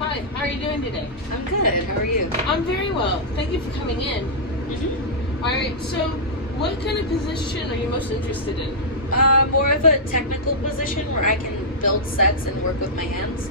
Hi, how are you doing today? I'm good. How are you? I'm very well. Thank you for coming in. All right, so what kind of position are you most interested in? More of a technical position where I can build sets and work with my hands.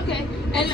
Okay, and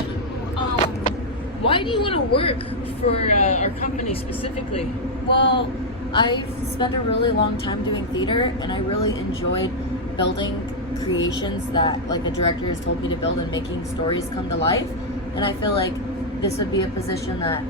why do you want to work for our company specifically? Well, I've spent a really long time doing theater, and I really enjoyed building creations that like a director has told me to build and making stories come to life. And I feel like this would be a position that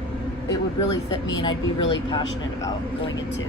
it would really fit me and I'd be really passionate about going into.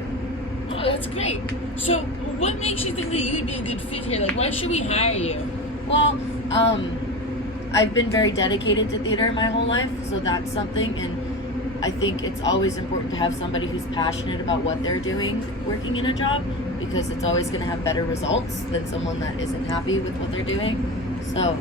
Oh, that's great. So what makes you think that you would be a good fit here? Like, why should we hire you? Well, I've been very dedicated to theater my whole life, so that's something, and I think it's always important to have somebody who's passionate about what they're doing working in a job, because it's always going to have better results than someone that isn't happy with what they're doing. So,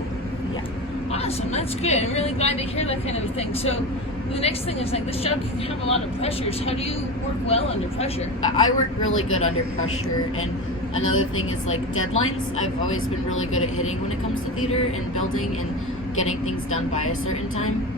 yeah. Awesome, that's good. I'm really glad to hear that kind of thing. So the next thing is, like, this job can have a lot of pressures. How do you work well under pressure? I work really good under pressure, and another thing is like deadlines. I've always been really good at hitting when it comes to theater and building and getting things done by a certain time.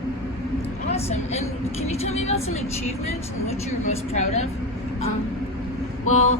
Awesome. And can you tell me about some achievements and what you're most proud of? Well,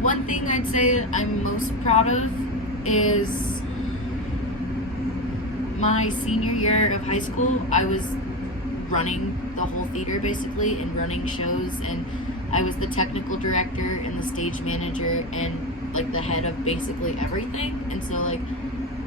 one thing I'd say I'm most proud of is my senior year of high school. I was running the whole theater basically and running shows, and I was the technical director and the stage manager and like the head of basically everything. And so like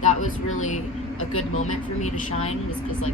that was really a good moment for me to shine, was because like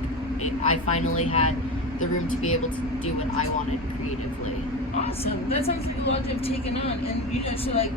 I finally had the room to be able to do what I wanted creatively. Awesome. That sounds like a lot to have taken on. And so like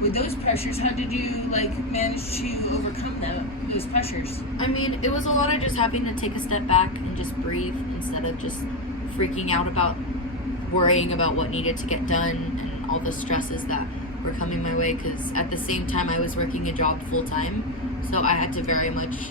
with those pressures, how did you like manage to overcome those pressures? I mean, it was a lot of just having to take a step back and just breathe instead of just freaking out about worrying about what needed to get done and all the stresses that were coming my way, because at the same time I was working a job full time, so I had to very much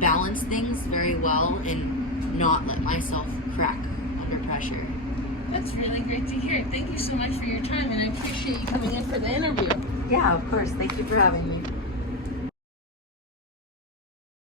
balance things very well and not let myself crack under pressure. That's really great to hear. Thank you so much for your time, and I appreciate you coming in for the interview. Yeah, of course. Thank you for having me.